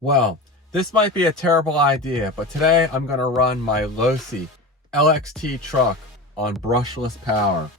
Well, this might be a terrible idea, but today I'm going to run my Losi LXT truck on brushless power.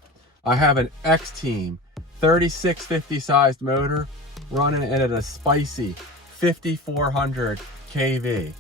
I have an XTeam 3650 sized motor running it at a spicy 5400 kV.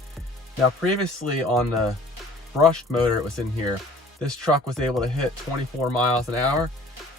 Now previously on the brushed motor it was in here, this truck was able to hit 24 miles an hour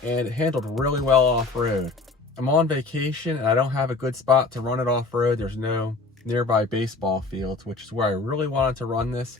and it handled really well off-road. I'm on vacation and I don't have a good spot to run it off-road. There's no nearby baseball fields, which is where I really wanted to run this,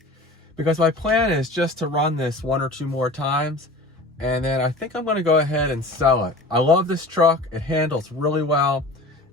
because my plan is just to run this 1 or 2 more times and then I think I'm going to go ahead and sell it. I love this truck. It handles really well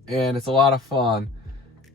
and it's a lot of fun.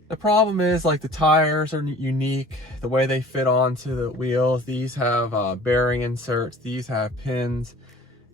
The problem is, like, the tires are unique, the way they fit onto the wheels. These have bearing inserts, these have pins,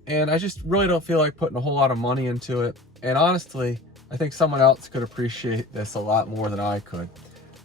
and I just really don't feel like putting a whole lot of money into it. And honestly, I think someone else could appreciate this a lot more than I could.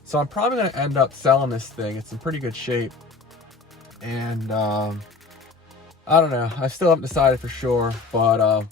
So I'm probably going to end up selling this thing. It's in pretty good shape. And I don't know. I still haven't decided for sure. But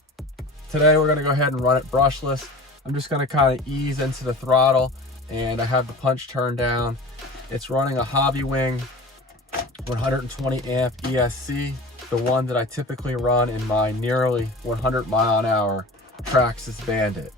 today we're going to go ahead and run it brushless. I'm just going to kind of ease into the throttle. And I have the punch turned down. It's running a Hobby Wing 120 amp ESC, the one that I typically run in my nearly 100 mile an hour Traxxas Bandit.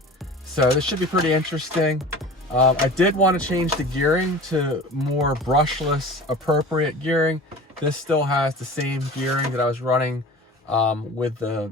So this should be pretty interesting. I did want to change the gearing to more brushless appropriate gearing. This still has the same gearing that I was running with the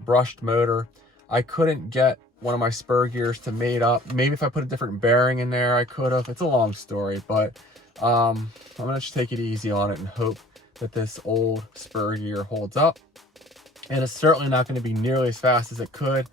brushed motor. I couldn't get one of my spur gears to mate up. Maybe if I put a different bearing in there, I could have. It's a long story, but I'm gonna just take it easy on it and hope that this old spur gear holds up. And it's certainly not gonna be nearly as fast as it could.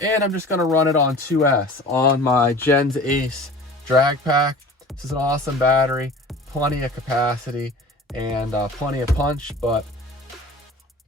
And I'm just gonna run it on 2S on my Gens Ace drag pack. This is an awesome battery, plenty of capacity, and plenty of punch, but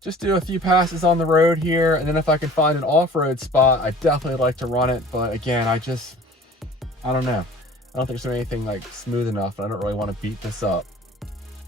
just do a few passes on the road here, and then if I can find an off-road spot, I definitely like to run it. But again, I don't know. I don't think there's anything like smooth enough, and I don't really want to beat this up.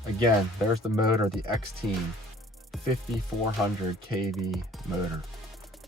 Again, there's the motor, the XTeam 5400 kV motor.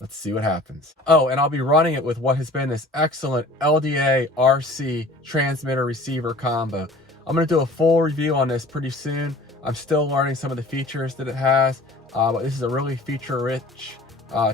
Let's see what happens. Oh, and I'll be running it with what has been this excellent LDA RC transmitter receiver combo. I'm going to do a full review on this pretty soon. I'm still learning some of the features that it has. But this is a really feature-rich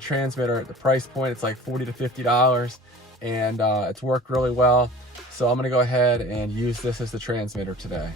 transmitter. At the price point, it's like $40 to $50, and it's worked really well. So I'm going to go ahead and use this as the transmitter today.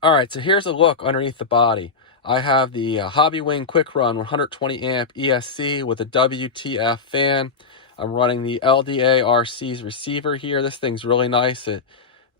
All right, so here's a look underneath the body. I have the Hobby Wing Quick Run 120 amp ESC with a WTF fan. I'm running the LDA RC's receiver here. This thing's really nice. It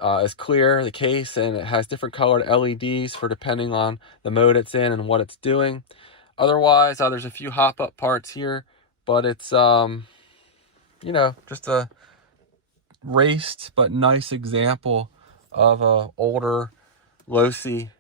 is clear, the case, and it has different colored LEDs for depending on the mode it's in and what it's doing. Otherwise, there's a few hop-up parts here, but it's, you know, just a raced but nice example of a older Losi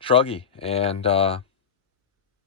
truggy, and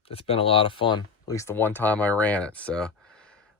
it's been a lot of fun, at least the one time I ran it, so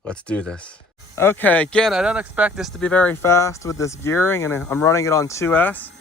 let's do this. Okay, again, I don't expect this to be very fast with this gearing, and I'm running it on 2S,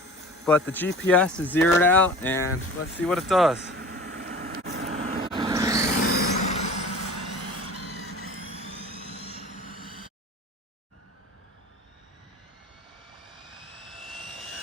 but the GPS is zeroed out, and let's see what it does.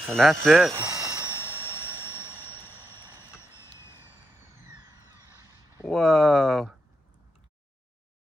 And that's it. Whoa.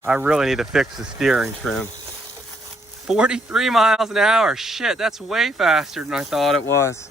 I really need to fix the steering trim. 43 miles an hour. Shit, that's way faster than I thought it was.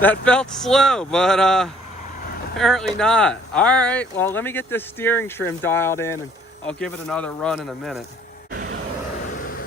That felt slow, but apparently not. All right, well, let me get this steering trim dialed in and I'll give it another run in a minute.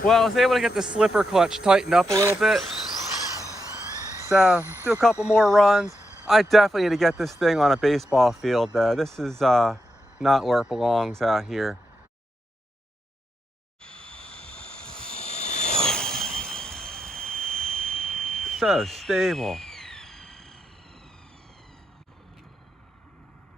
Well, I was able to get the slipper clutch tightened up a little bit. So, do a couple more runs. I definitely need to get this thing on a baseball field though. This is not where it belongs out here. So stable.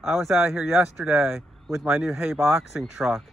I was out here yesterday with my new hay boxing truck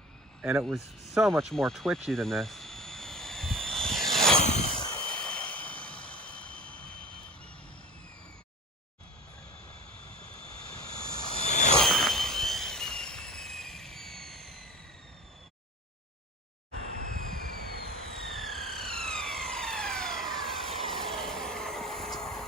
and it was so much more twitchy than this.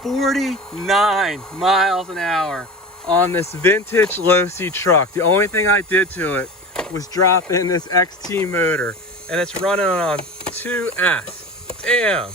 49 miles an hour on this vintage Losi truck. The only thing I did to it was drop in this XT motor, and it's running on 2S. Damn,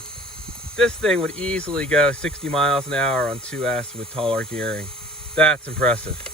this thing would easily go 60 miles an hour on 2S with taller gearing. That's impressive.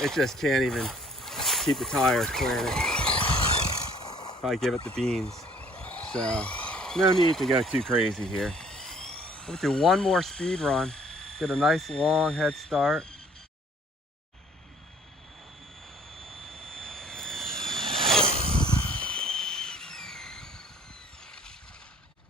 It just can't even keep the tires planted if I give it the beans. So no need to go too crazy here. We'll do one more speed run, get a nice long head start.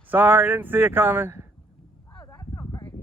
Sorry, didn't see it coming. Oh, that's all right.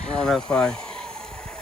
I don't know if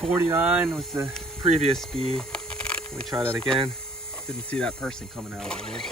49 was the previous speed. Let me try that again. Didn't see that person coming out of there.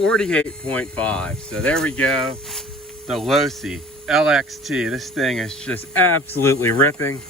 .5. So there we go. The Losi LXT. This thing is just absolutely ripping.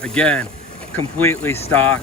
Again, completely stock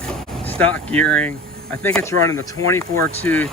gearing. I think it's running the 24 tooth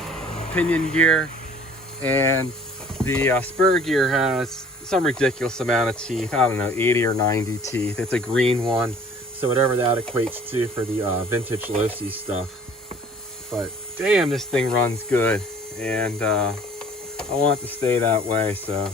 pinion gear, and the spur gear has some ridiculous amount of teeth. I don't know, 80 or 90 teeth. It's a green one, so whatever that equates to for the vintage Losi stuff. But damn, this thing runs good, and I want it to stay that way, so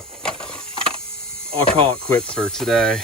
I'll call it quits for today.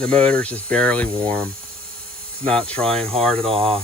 The motor's just barely warm. It's not trying hard at all.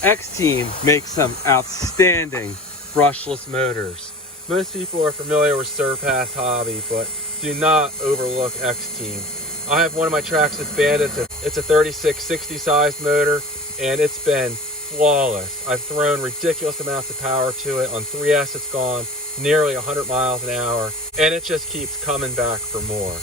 XTeam makes some outstanding brushless motors. Most people are familiar with Surpass Hobby, but do not overlook XTeam. I have one of my Traxxas Bandits. It's a 3660 size motor, and it's been flawless. I've thrown ridiculous amounts of power to it. On 3S, it's gone nearly 100 miles an hour, and it just keeps coming back for more.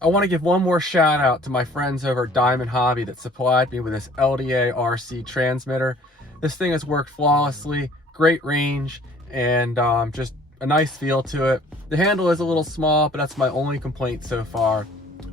I want to give one more shout out to my friends over at Diamond Hobby that supplied me with this LDA RC transmitter. This thing has worked flawlessly, great range, and just a nice feel to it. The handle is a little small, but that's my only complaint so far,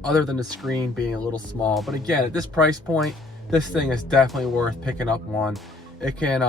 other than the screen being a little small. But again, at this price point, this thing is definitely worth picking up one. It can,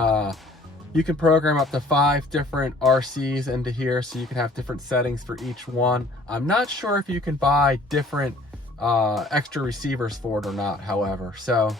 you can program up to 5 different RCs into here, so you can have different settings for each one. I'm not sure if you can buy different extra receivers for it or not, however. So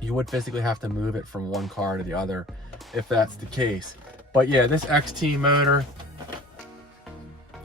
you would physically have to move it from one car to the other if that's the case. But yeah, this XT motor,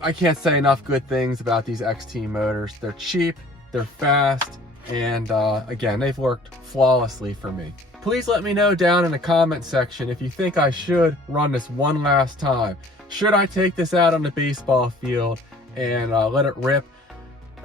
I can't say enough good things about these XT motors. They're cheap, they're fast, and again, they've worked flawlessly for me. Please let me know down in the comment section if you think I should run this one last time. Should I take this out on the baseball field and let it rip?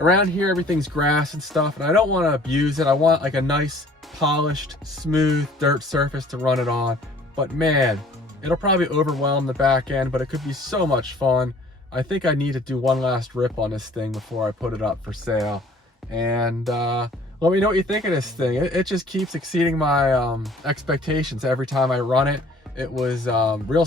Around here, everything's grass and stuff, and I don't want to abuse it. I want like a nice, polished, smooth dirt surface to run it on. But man, it'll probably overwhelm the back end, but it could be so much fun. I think I need to do one last rip on this thing before I put it up for sale. And let me know what you think of this thing. It just keeps exceeding my expectations every time I run it. It was real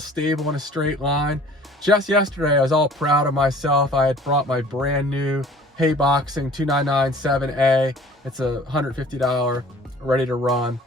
stable in a straight line. Just yesterday, I was all proud of myself. I had brought my brand new Hey Boxing 2997A. It's a $150 ready to run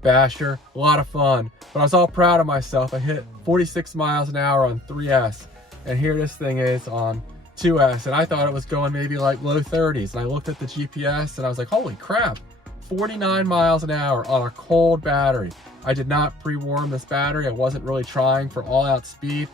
basher. A lot of fun. But I was all proud of myself. I hit 46 miles an hour on 3S. And here this thing is on 2S, and I thought it was going maybe like low 30s, and I looked at the GPS and I was like, holy crap, 49 miles an hour on a cold battery. I did not pre-warm this battery. I wasn't really trying for all-out speed.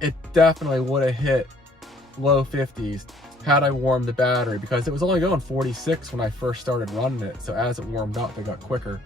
It definitely would have hit low 50s had I warmed the battery, because it was only going 46 when I first started running it. So as it warmed up, it got quicker.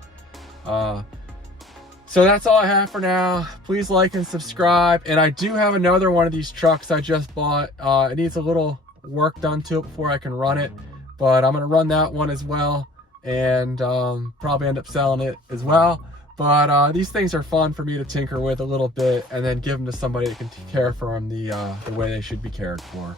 So that's all I have for now. Please like and subscribe. And I do have another one of these trucks I just bought. It needs a little work done to it before I can run it. but I'm gonna run that one as well, and probably end up selling it as well. But these things are fun for me to tinker with a little bit, and then give them to somebody that can care for them the way they should be cared for.